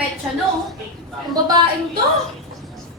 petsa, no? Yung babaeng to.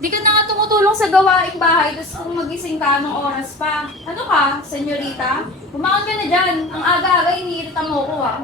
Di ka na nga tumutulong sa gawaing bahay, tapos kung magising ka, anong oras pa? Ano ka, senyorita? Bumangon ka na dyan. Ang aga-aga, iniirita mo ko, ah.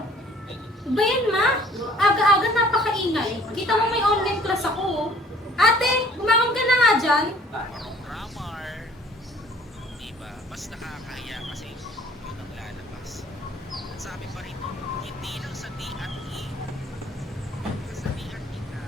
Ba yan, ma? Aga-aga napakaingay. Kita mo may online class ako. Oh. Ate, bumangon ka na nga dyan. Ramar. Diba? Mas nakakahiya kasi yun ang lalabas. At sabi pa rito, hindi lang sa D&E. Sa D&E ka.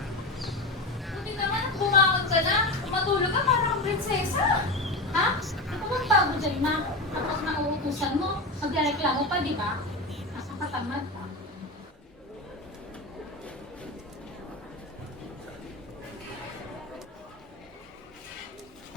Buti naman, bumangon ka na. Matulog ka para kang prinsesa. Ha? Ano bang bago dyan, ma? Kapag nauutusan mo, magreklamo pa, di ba? Nakakatamad pa.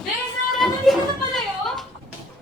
Sarah, nandito na pala yun.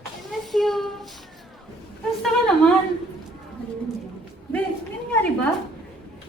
I miss you. Kamusta ka naman? Be, ano nangyari ba?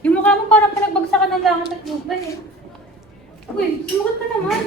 Yung mukha mo parang pinagbagsakan ng langit at lupa eh. Uy, sumukot ka naman.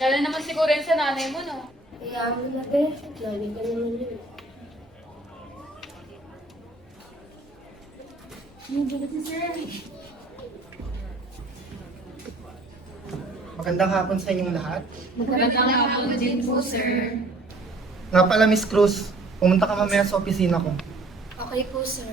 Lalo naman siguro yun sa nanay mo, no? Kaya mo na, be. Lagi ka naman yun. Magandang hapon sa inyong lahat. Magandang hapon din po, sir. Nga pala, Miss Cruz, pumunta ka mamaya sa opisina ko. Okay po, sir.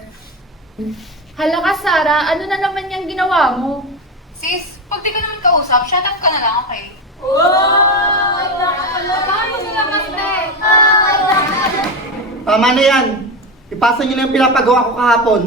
Hala ka, Sarah. Ano na naman yung ginawa mo? Sis, pag di ka naman kausap, shut up ka na lang, okay? Tama na yan. Ipasa niyo na yung pinapagawa ko kahapon.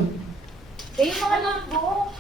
Eh, mga lambo.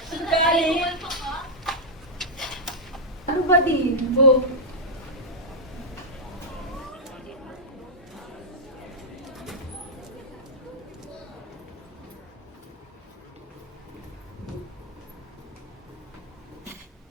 Ano ba di?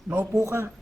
Maupo ka.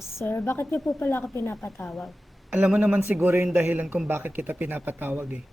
Sir, bakit niyo po pala ako pinapatawag? Alam mo naman siguro yung dahilan kung bakit kita pinapatawag eh.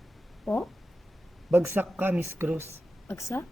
Po? Bagsak ka, Miss Cruz. Bagsak?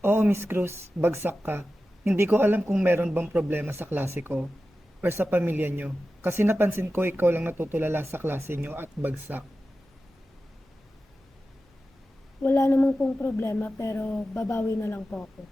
Oo, Miss Cruz, bagsak ka. Hindi ko alam kung meron bang problema sa klase ko or sa pamilya nyo. Kasi napansin ko ikaw lang natutulala sa klase nyo at bagsak. Wala namang pong problema pero babawi na lang po ako.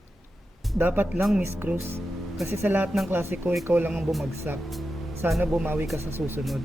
Dapat lang, Miss Cruz. Kasi sa lahat ng klase ko, ikaw lang ang bumagsak. Sana bumawi ka sa susunod.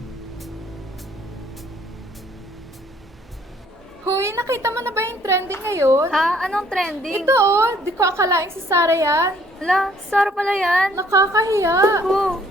Hoy, nakita mo na ba yung trending ngayon? Ha? Anong trending? Ito oh, di ko akalain si Sarah yan. Hala, Sarah pala yan. Nakakahiya. Oo.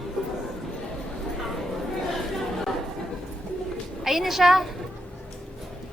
Ayun na siya.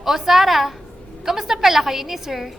O Sarah, kamusta pala kayo ni Sir?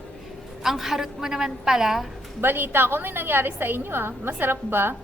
Ang harot mo naman pala. Balita ko may nangyari sa inyo ah. Masarap ba?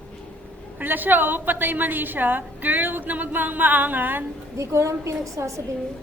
Hala siya oh, patay mali siya. Girl, huwag na magmaang-maangan. Di ko lang pinagsasabi niyo.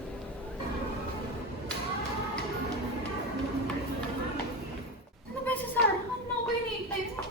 Ano ba si Sarah? Ano ako hinihintay mo?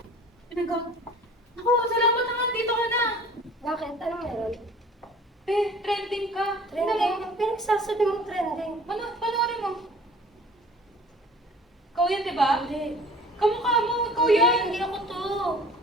Naku, salamat naman dito ka na. Bakit? Anong meron? Eh, trending ka. Trending? Pinagsasabi mo trending. Panoorin mo. Ikaw yan, di ba? Hindi. Kamukha mo, ikaw yan. Hindi ako to.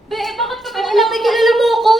Be, bakit ka Ang alam, kilala mo ako.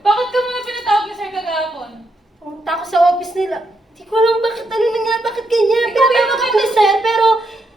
Bakit ka muna pinatawag ni Sir kagahapon? Pumunta ako sa office nila. Hindi ko alam bakit ano nangyari, bakit ganyan. Ikaw yan, Pinatawag ako ni sir, pero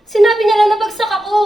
sinabi niya lang nabagsak ako.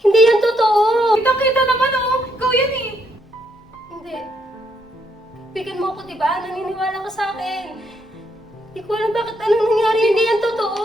Hindi yan totoo. Kita-kita naman oh. Ikaw yan eh. Hindi. Pigan mo ako, diba? Naniniwala ka sa akin. Hindi ko alam bakit anong nangyari. Hindi yan totoo.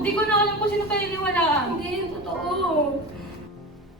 Di ko na alam kung sino paniniwalaan. Hindi yan totoo.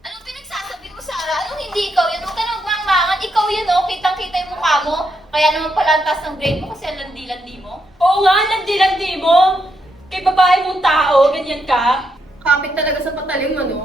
Anong pinagsasabi mo, Sarah? Anong hindi ikaw yan? Huwag ka nang magmangmangan. Ikaw yan, oh. Kitang-kita yung mukha mo. Kaya naman pala ang taas ng grade mo kasi ang landi-landi mo. Oo nga, landi-landi mo. Kay babae mong tao, ganyan ka. Kapit talaga sa patalim mo, no?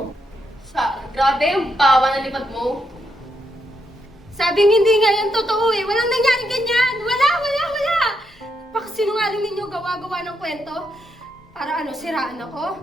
Grabe yung pawa na lipad mo. Sabing hindi nga yan totoo eh. Walang nangyari ganyan. Wala. Pakasinungaling ninyo gawa-gawa ng kwento. Para ano, siraan ako?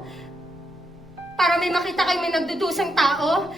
Para may makita kayo may nagdudusang tao?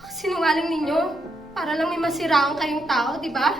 Pakasinungaling ninyo. Para lang may masiraan kayong tao, di ba?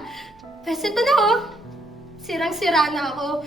Kasi ito na oh. Sirang-sira na ako.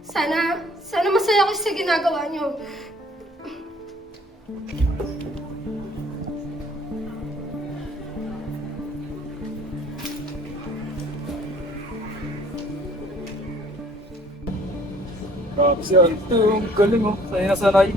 Sana masaya ako sa ginagawa nyo. Grabe siya. Ito yung galing oh. Sanay na sanay.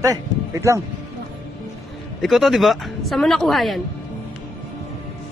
Te, wait lang. Ikaw to, di ba? Saan mo nakuha yan?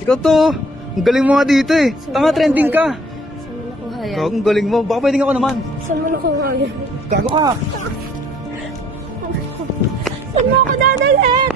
Ikaw to. Ang galing mo nga dito eh. Tanga, trending ka. Saan mo nakuha yan? Gago, ang galing mo. Baka pwedeng ako naman. Saan mo nakuha yan? Gago ka. Saan mo ako dadalhin?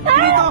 Dito.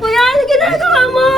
Kuya, ano ginagawa mo?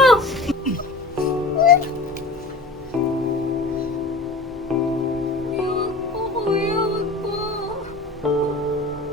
Kuya, wag po.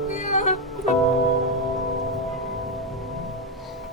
Kuya.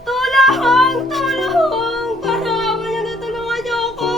Tulong! Tulong! Para ako niyo natulungan niyo ako!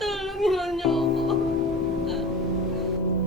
Tulungan niyo ako.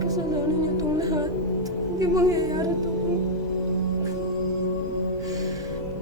Kasalanan niyo itong lahat. Hindi mangyayari ito.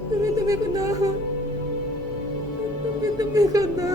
Dami-dami ko na. Dami-dami ko na.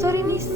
Sorry, miss.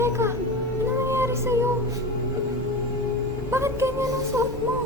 Teka, ano nangyari sa'yo? Bakit ganyan ang suot mo?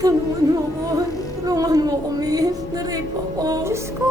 Tulungan mo ako. Tulungan mo ako, miss. Na-rape ako. Diyos ko,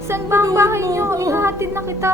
saan ba ang bahay niyo? Ihahatid na kita.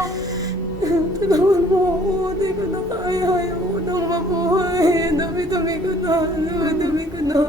Tulungan mo ako. Hindi ko na kaya. Ayaw ko nang mabuhay. Dami-dami ko na. Dami-dami ko na.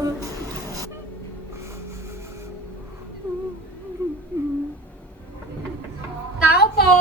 Tao po!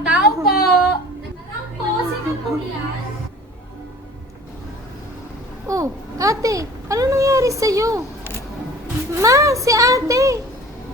Tao po! Sino po yan? Oh, ate, ano nangyari sa'yo? Ma, si ate!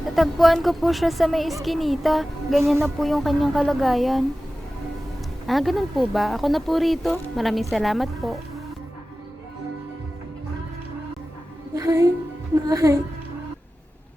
Natagpuan ko po siya sa may iskinita. Ganyan na po yung kanyang kalagayan. Ah, ganun po ba? Ako na po rito. Maraming salamat po. Nay. Nay.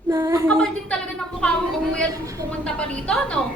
Nay. Ang kapal din talaga ng mukha mo umuwi at pumunta pa rito, no?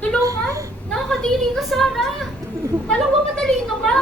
Tulungan? Nakakadiri ka, Sarah. Kala ko matalino ka.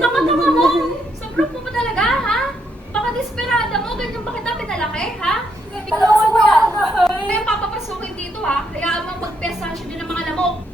Nakatama mo. Sobrang mo pa talaga, ha? Baka desperada mo. Ganyan ba kita pinalaki, ha? Tulungan mo yan. Kaya papapasukin dito, ha? Kaya mo magpesahan siya din ng mga lamok.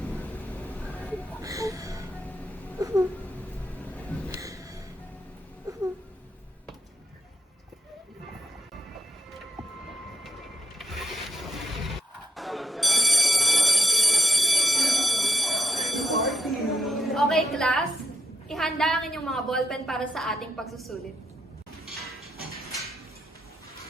Okay, class. Ihanda ang inyong mga ballpen para sa ating pagsusulit.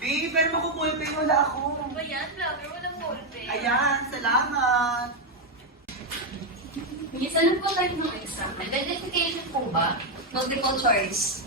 Babe, pero makupulpe wala ako. Ba yan, vlogger? Walang ballpen. Ayan, salamat. Miss, alam po kayo ng exam. Identification po ba? Multiple choice.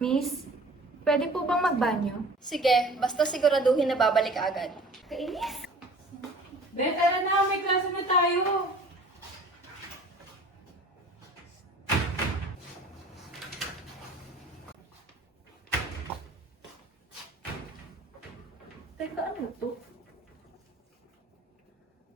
Miss, pwede po bang magbanyo? Sige, basta siguraduhin na babalik ka agad. Kainis. Be, tara na, may klase na tayo. Teka, ano to?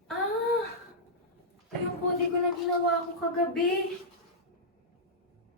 Ah! Ito yung kode ko na ginawa ko kagabi.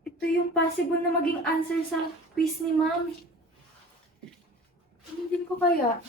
Ito yung possible na maging answer sa quiz ni Ma'am. Hindi ko kaya.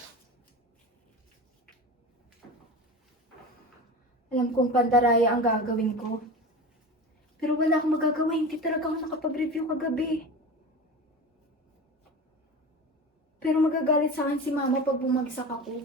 Alam kong pandaraya ang gagawin ko. Pero wala akong magagawa. Hindi talaga ako nakapag-review kagabi. Pero magagalit sa akin si Mama pag bumagsak ako.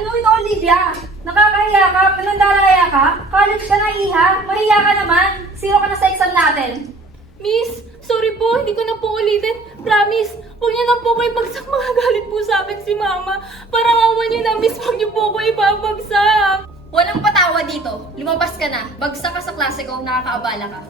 Ano ito, Olivia? Nakakahiya ka? Manandaraya ka? College ka na, Iha? Mahiya ka naman. Zero ka na sa exam natin. Miss, sorry po, hindi ko na po ulitin. Promise, huwag niyo na po ko ibagsak. Magagalit po sa akin si Mama. Parang awan niyo na, miss, huwag niyo po ko ibabagsak. Walang patawa dito. Lumabas ka na. Bagsak ka sa klase ko, nakakaabala ka.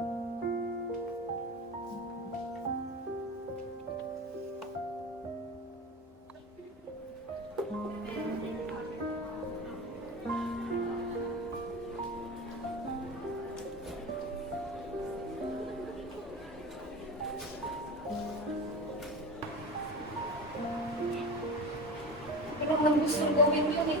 Pero nang gusto gawin yun eh.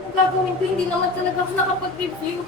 Ang gagawin ko, hindi naman talaga ako nakapag-review.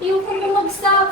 Ayoko bumagsak.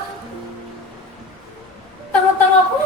Tanga-tanga ko.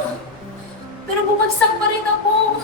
Pero bumagsak pa rin ako.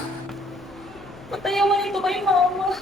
Patayawan ito kay Mama.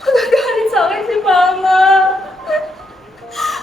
Magagalit sa akin si Mama.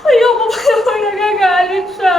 Ayoko pa naman nagagalit siya.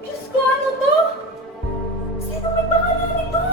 Diyos ko, ano to? Sino may pangalan nito?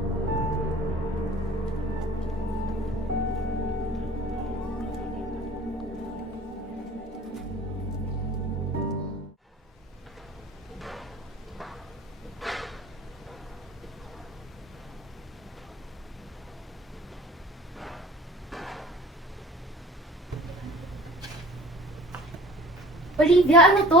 Olivia, ano to?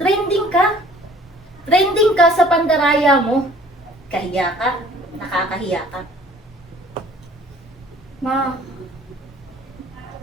Trending ka? Trending ka sa pandaraya mo. Kahiya ka? Nakakahiya ka? Ma,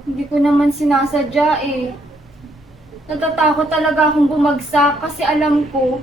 hindi ko naman sinasadya eh. Natatakot talaga akong bumagsak kasi alam ko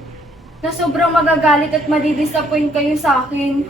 na sobrang magagalit at madidisappoint kayo sa akin.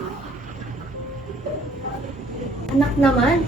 Anak naman,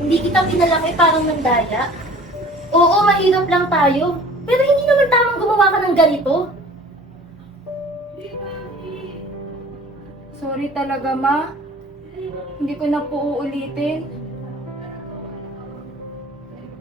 hindi kita pinalaki parang mandaya. Oo, mahirap lang tayo. Pero hindi naman tamang gumawa ka ng ganito. Sorry talaga, Ma. Hindi ko na po uulitin.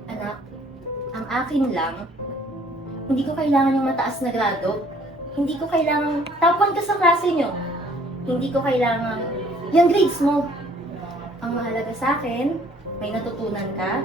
Anak, ang akin lang, hindi ko kailangan ng mataas na grado. Hindi ko kailangan top 1 ka sa klase nyo. Hindi ko kailangan yung grades mo. Ang mahalaga sa akin, may natutunan ka,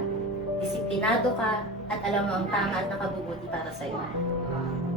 disiplinado ka, at alam mo ang tama at nakabubuti para sa'yo.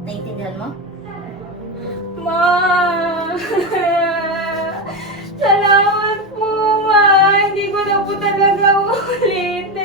Naintindihan mo? Ma! Salamat po, Ma! Hindi ko na po talaga uulitin.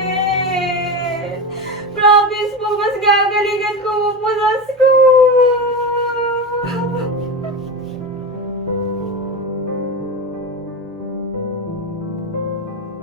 Promise po, mas gagalingan ko po sa school.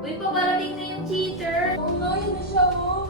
Uy, pabarating na yung teacher. Oo nga, yun na siya, oh.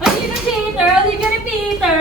Olivia Peter! Olivia ni Peter!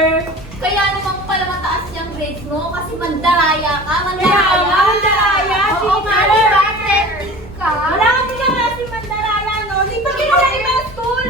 Kaya naman pala mataas yung grades mo kasi mandaraya ka. Mandaraya! Mandaraya, Oo nga, teacher. diba? Trending ka. Wala kasi nga nga si Mandaraya, no? Di ba kita sa ibang school?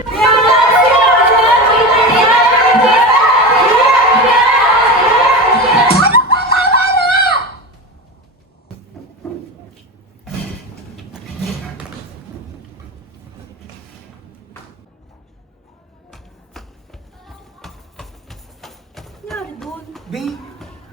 Babe,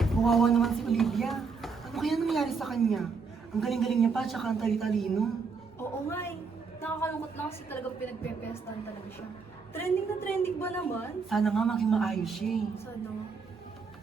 kawawa naman si Olivia. Ano kaya nangyari sa kanya? Ang galing-galing niya pa, tsaka ang tali-talino. Oo nga eh. Nakakalungkot lang kasi talagang pinagpepestahan talaga siya. Trending na trending ba naman? Sana nga maging maayos siya eh. Sana nga.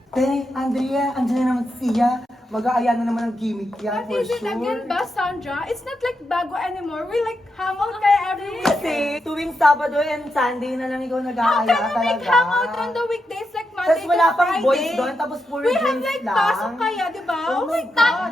Te, Andrea, andyan na naman si Sia. Mag-aaya na naman ang gimmick yan, for sure. ba, Sandra? It's not like bago anymore. We like hang out kaya every week. Kasi tuwing Sabado and Sunday na lang ikaw How nag-aaya can we talaga. make hang out on the weekdays like Monday Tapos wala to pang boys Friday? doon, tapos puro We have drinks like lang. pasok kaya, di ba? Oh my God.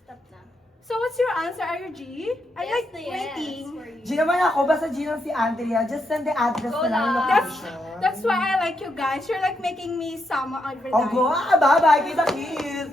Stop na. So what's your answer? Are you G? I like waiting. G naman ako, basta G lang si Andrea. Just send the address na lang yung location. That's why I like you guys. You're like making me sama every Oh, night. go! Bye-bye! Kita kiss!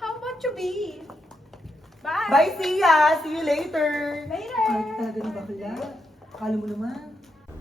How about you, B? Bye. Bye, see ya! See you later! Later. Kahit talaga ni bakla. Akala mo naman.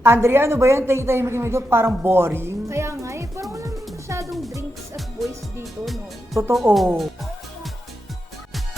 Andrea, ano ba yan? Tayo-tayo magiging parang boring. Kaya nga eh, parang wala naman masyadong drinks at boys dito, no? Totoo.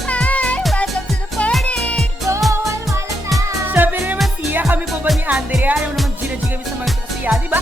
Hi! Welcome to the party! Go! Wala na! Sabi naman siya, kami po ba ni Andrea? Alam mo naman, G kami sa mga siya, di ba?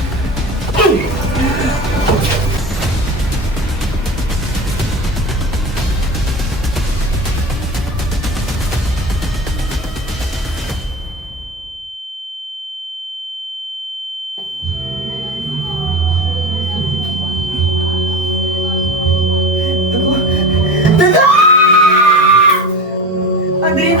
Andrea!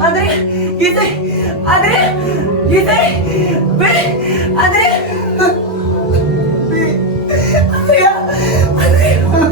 Andrea! Gising! Andrea! Gising! Be! Andrea! Be! Andrea! Andrea!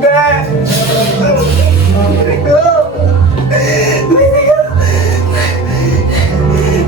Be!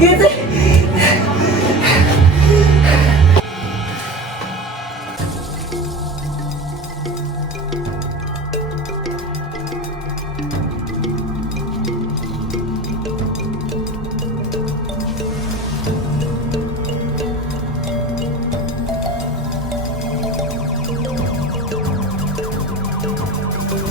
Gising!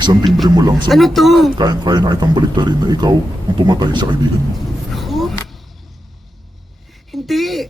Isang timbre mo lang sa Ano to? kaya na kitang baliktarin na ikaw ang pumatay sa kaibigan mo. Hindi!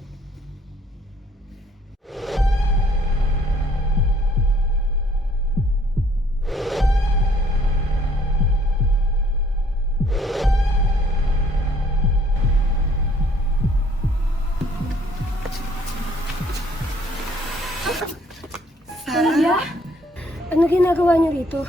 Ano ginagawa niyo rito?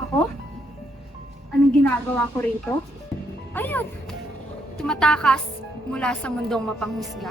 Ako? Anong ginagawa ko rito? Ayun, tumatakas mula sa mundong mapanghisga.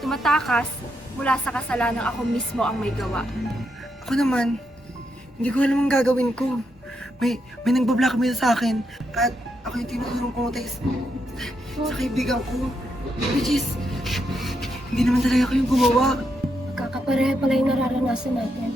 Tumatakas mula sa kasalanang ako mismo ang may gawa. Ako naman, hindi ko alam ang gagawin ko. May nagbablockmail sa akin at ako yung tinutulong pumatay sa kaibigan ko. Which is, hindi naman talaga ako yung gumawa. Kakapareha pala yung nararanasan natin.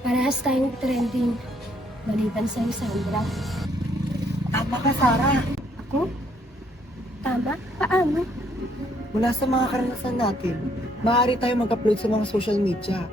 Parehas tayong trending. Maliban sa'yo, Sandra. Tama ka, Sarah. Ako? Tama? Paano? Mula sa mga karanasan natin, maaari tayo mag-upload sa mga social media.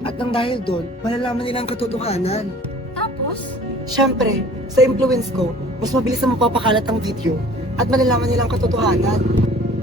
At nang dahil doon, malalaman nila ang katotohanan. Tapos? Siyempre, sa influence ko, mas mabilis na mapapakalat ang video at malalaman nila ang katotohanan.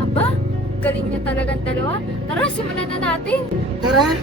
Aba, galing niya talagang dalawa. Tara, simulan na natin. Tara!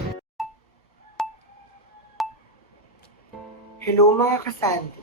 Hello mga kasandi.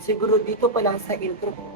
Siguro dito pa lang sa intro ko,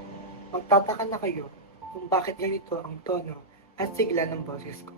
magtataka na kayo kung bakit ganito ang tono at sigla ng boses ko.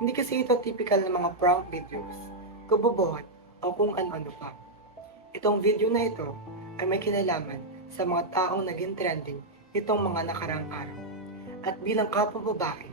Hindi kasi ito typical na mga prank videos, kabobohat o kung ano-ano pa. Itong video na ito ay may kinalaman sa mga taong naging trending itong mga nakarang araw. At bilang kapwa babae,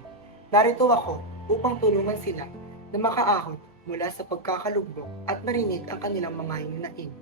narito ako upang tulungan sila na makaahon mula sa pagkakalugmok at marinig ang kanilang mga hinaing.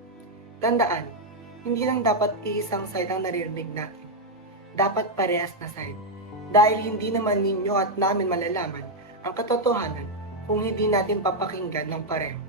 Tandaan, hindi lang dapat iisang side ang naririnig natin. Dapat parehas na side. Dahil hindi naman ninyo at namin malalaman ang katotohanan kung hindi natin papakinggan ng pareho.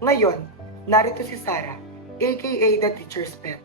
Ngayon, narito si Sarah, aka the Teacher's Pet.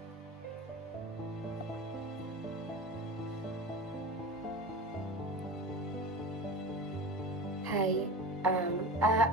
Hi,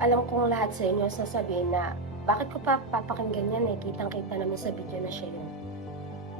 alam kong lahat sa inyo sasabihin na bakit ko pa papakinggan yan eh, kitang-kita naman sa video na siya yun.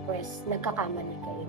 Pues, nagkakamali kayo.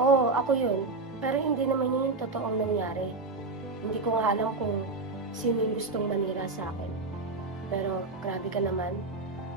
Oo, ako yun, pero hindi naman yun yung totoong nangyari. Hindi ko nga alam kung sino yung gustong manira sa akin. Pero grabe ka naman,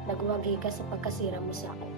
nagwagi ka sa pagkasira mo sa akin.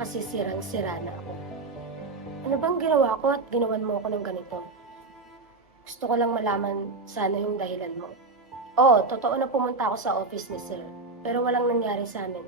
Kasi sirang-sira na ako. Ano bang ginawa ko at ginawan mo ako ng ganito? Gusto ko lang malaman sana yung dahilan mo. Oo, totoo na pumunta ako sa office ni Sir, pero walang nangyari sa amin.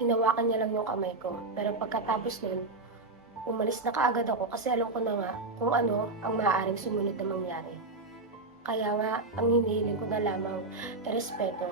Hinawakan niya lang yung kamay ko, pero pagkatapos nun, umalis na kaagad ako kasi alam ko na nga kung ano ang maaaring sumunod na mangyari. Kaya nga, ang hinihiling ko na lamang respeto.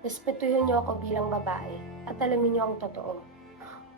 Respetuhin niyo ako bilang babae at alamin niyo ang totoo.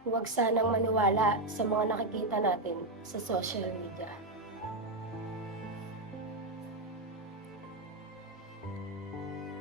Huwag sanang maniwala sa mga nakikita natin sa social media.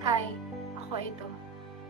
Hi, ako ito.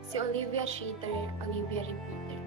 Si Olivia Cheater, Olivia Repeater.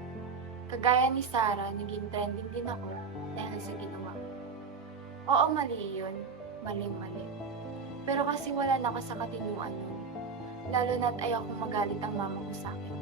Kagaya ni Sarah, naging trending din ako dahil sa ginawa ko. Oo, mali yun. Maling-mali. Pero kasi wala na ako sa katinuan nun. Lalo na't ayaw kong magalit ang mama ko sa akin.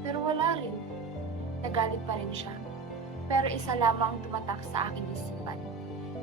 Pero wala rin. Nagalit pa rin siya. Pero isa lamang tumatak sa aking isipan.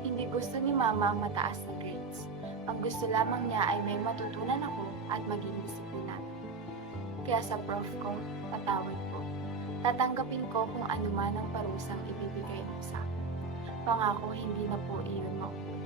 Hindi gusto ni mama mataas na grades. Ang gusto lamang niya ay may matutunan ako at maging disiplinado. Kaya sa prof ko, patawad ko. Tatanggapin ko kung ano man ang parusang ibibigay mo sa akin. Pangako, hindi na po iyon mauulit.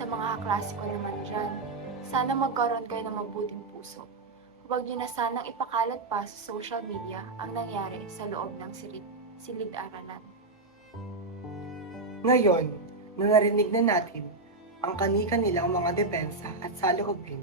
Sa mga kaklase ko naman dyan, sana magkaroon kayo ng mabuting puso. Huwag niyo na sanang ipakalat pa sa social media ang nangyari sa loob ng silid-aralan. Ngayon, na narinig na natin ang kani-kanilang mga depensa at saloobin,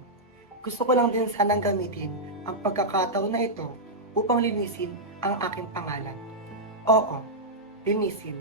gusto ko lang din sanang gamitin ang pagkakataon na ito upang linisin ang aking pangalan. Oo, linisin.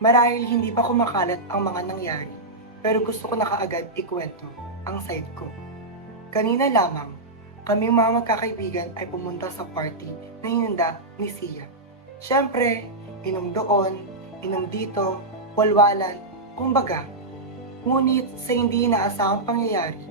Marahil hindi pa kumakalat ang mga nangyari, pero gusto ko na kaagad ikwento ang side ko. Kanina lamang, kaming mga magkakaibigan ay pumunta sa party na hinanda ni Sia. Siyempre, inom doon, inom dito, walwalan, kumbaga. Ngunit sa hindi inaasahang pangyayari,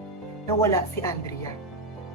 nawala si Andrea,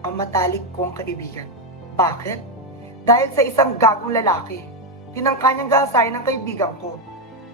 ang matalik kong kaibigan. Bakit? Dahil sa isang gagong lalaki, tinangka niyang gasayan ng kaibigan ko.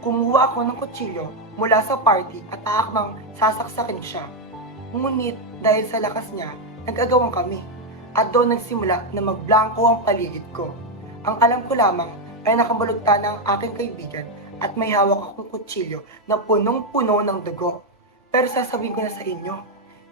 Kumuha ako ng kutsilyo mula sa party at aakmang sasaksakin siya. Ngunit dahil sa lakas niya, nag-agawan kami. At doon nagsimula na magblanko ang paligid ko. Ang alam ko lamang ay nakabalugta na ang aking kaibigan at may hawak akong kutsilyo na punong-puno ng dugo. Pero sasabihin ko na sa inyo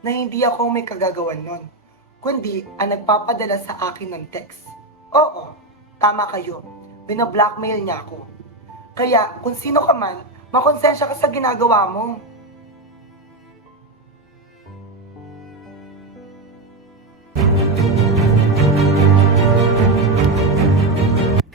na hindi ako may kagagawan nun, kundi ang nagpapadala sa akin ng text. Oo, tama kayo. Binablockmail niya ako. Kaya kung sino ka man, makonsensya ka sa ginagawa mo.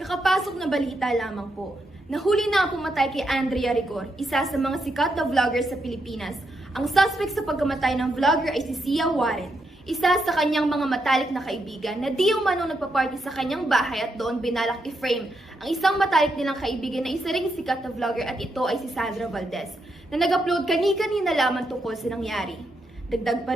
Kakapasok na balita lamang po. Nahuli na ang pumatay kay Andrea Rigor, isa sa mga sikat na vlogger sa Pilipinas. Ang suspect sa pagkamatay ng vlogger ay si Sia Warren, isa sa kanyang mga matalik na kaibigan na di umano nagpa-party sa kanyang bahay at doon binalak i-frame ang isang matalik nilang kaibigan na isa ring sikat na vlogger at ito ay si Sandra Valdez na nag-upload kani-kanina lamang tungkol sa nangyari. Dagdag pa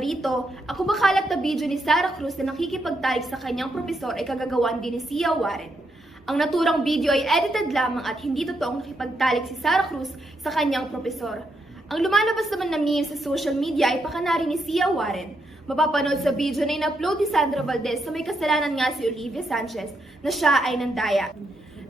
rito, ang kumakalat na video ni Sarah Cruz na nakikipagtalik sa kanyang propesor ay kagagawan din ni Sia Warren. Ang naturang video ay edited lamang at hindi totoong nakipagtalik si Sarah Cruz sa kanyang propesor. Ang lumalabas naman na meme sa social media ay pakanari ni Sia Warren. Mapapanood sa video na in-upload ni Sandra Valdez na may kasalanan nga si Olivia Sanchez na siya ay nandaya.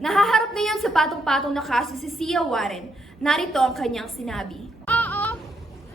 Nahaharap ngayon sa patong-patong na kaso si Sia Warren. Narito ang kanyang sinabi. Oo,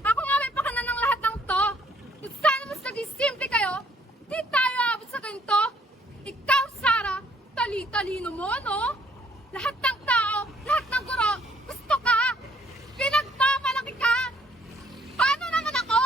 ako nga may pakanan ng lahat ng to. Kung sana mas naging simple kayo, di tayo abot sa ganito. Ikaw, Sarah, tali-talino mo, no? Lahat ng tao, lahat ng guro, gusto ka. Pinagpapalaki ka. Paano naman ako?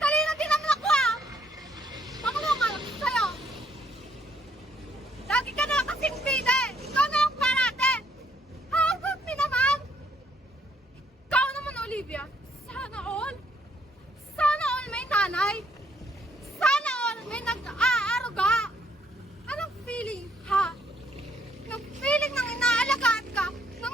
Talino din naman ako, ha? Makuha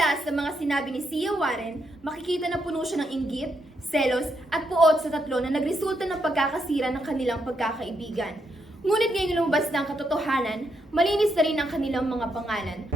Mula sa mga sinabi ni Sia Warren, makikita na puno siya ng inggit, selos at puot sa tatlo na nagresulta ng pagkakasira ng kanilang pagkakaibigan. Ngunit ngayong lumabas na ang katotohanan, malinis na rin ang kanilang mga pangalan.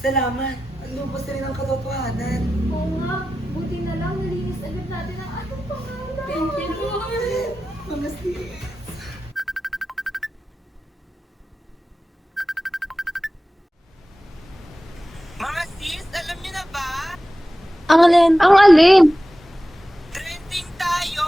Salamat! Lumabas na rin ang katotohanan. Oo nga, buti na lang nalinis agad natin ang ating pangalan. Thank you, Lord! Mga sis! Mga sis, alam niyo na ba? Ang alin? Ang alin? Trending tayo!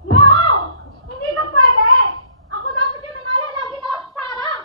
No! Hindi ka pwede! Ako dapat yung nanalo lagi to, Sarah!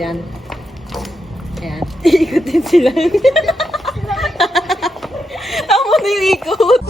Yan. Ayan. Iikutin sila. Ako na yung ikot.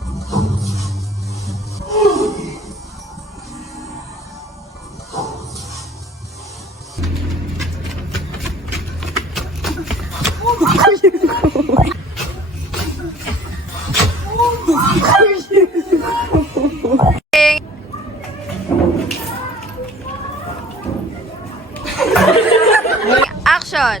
Action!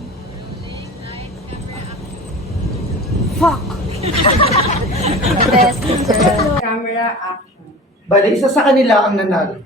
Bale, isa sa kanila ang nanalo.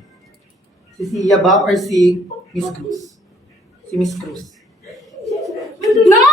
Si Sia ba or si Miss Cruz? Si Miss Cruz. No!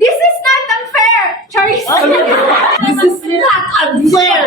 This is not unfair! Charis! This is not unfair!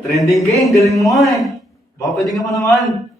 Trending ka eh, galing mo nga eh. Baka pwede ka pa naman.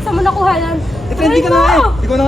Saan mo nakuha yan? Trending ka na eh. Hindi ko na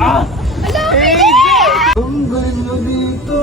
nga. Ang galing mo dito.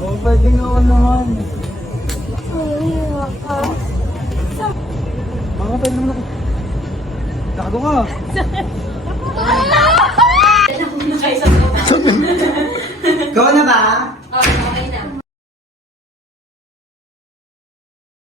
Oh, pwede nga ako naman. Baka pwede naman ako. Tago ka. Gawa na ba?